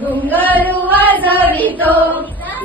घुंगरू वाजवितो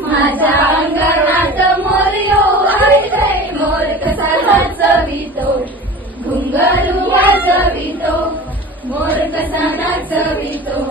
माझ्या अंगणात मोरयो आले मोर कसा नाचवितो घुंगरू वाजवितो मोर कसा नाचवितो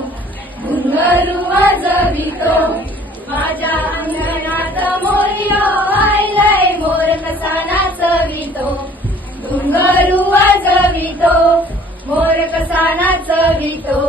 घुंगरू वाजवितो माझ्या अंगणात मोरयो आले मोर कसा नाचवितो घुंगरू वाजवितो मोर कसा नाचवितो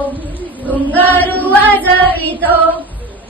घुंगरू वाजवितो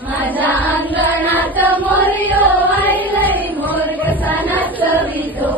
माझ्या अंगणात मोरयो आले मोर कसा नाचवितो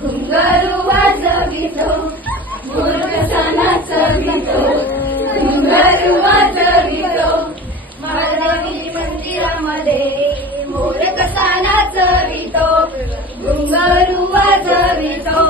घुंगरू वाजवितो मोर कसा नाचवितो घुंगरू वाजवितो महादेवी मंदिरामध्ये मोर कसा नाचवितो घुंगरू वाजवितो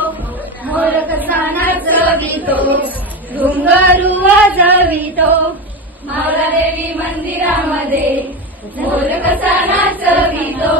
मोर कसा नाचवितो घुंगरू वाजवितो महादेवी मंदिरामध्ये मोर कसा नाचवितो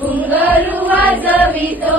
घुंगरू वाजवितो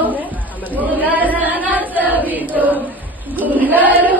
मोर कसा नाचवितो घुंगरू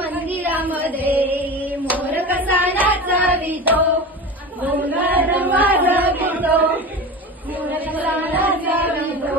मंदिरामध्ये मोर कसा नाचवितो घुंगरू वाजवितो मोर कसा नाचवितो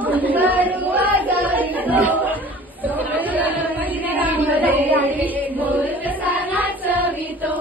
घुंगरू वाजवितो मोर कसा नाचवितो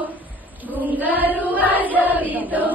घुंगरू वाजवितो